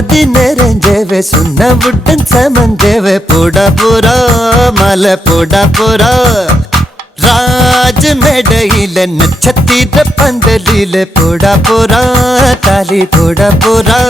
ஜோதி நிறைஞ்சவே சுண்ண விட்டன் சமஞ்சவே போடா போரா மலை போடா போரா ராஜ மேடையில நட்சத்திர பந்தலில போடா போரா தாலி போடா போரா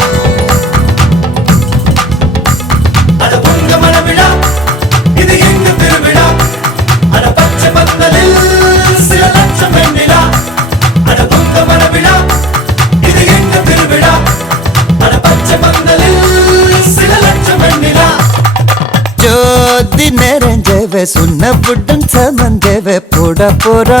ஜோதி நிறைஞ்சவே சுண்ண புட்டன் சமஞ்சவே போடா போரா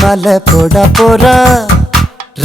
மலை போடா போரா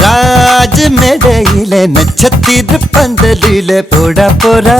ராஜ மேடையில நட்சத்திர பந்தலில போடா போரா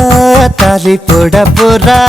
தாலி போடா போரா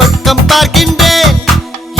பக்கம் பார்க்கின்றேன்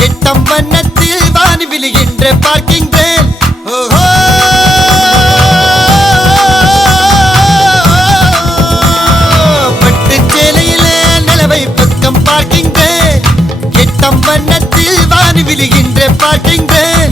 எட்டம் வண்ணத்தில் வானி விழுகின்ற பார்க்கின்றேன் பட்டு சேலையில நிலவை பக்கம் பார்க்கின்றேன் எட்டம் வண்ணத்தில் வானி விழுகின்ற பார்க்கின்றேன்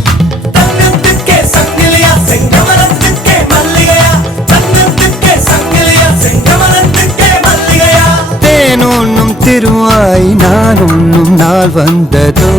திருவாய் நான் உண்ணும் நாள் வந்ததோ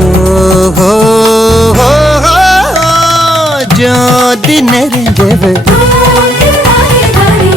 ஜோதி நெறிஞ்சவே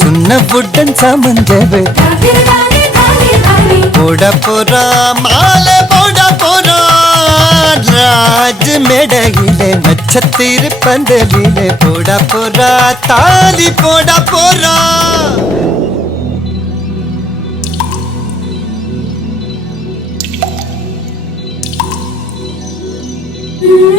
சுண்ண புட்டன் சமஞ்சவே போட போரா மாலை போட போரா ராஜ மேடையிலே நட்சத்திர பந்தலிலே போட போரா தாலி போட போரா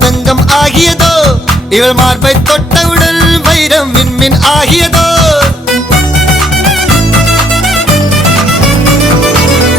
தங்கம் ஆகியதோ இவள் மார்பை தொட்டவுடன் வைரம் விண்மின் ஆகியதோ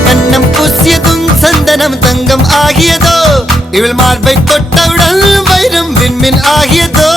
கண்ணம் பூசியதும் சந்தனம் தங்கம் ஆகியதோ இவள் மார்பை தொட்டவுடன் வைரம் விண்மின் ஆகியதோ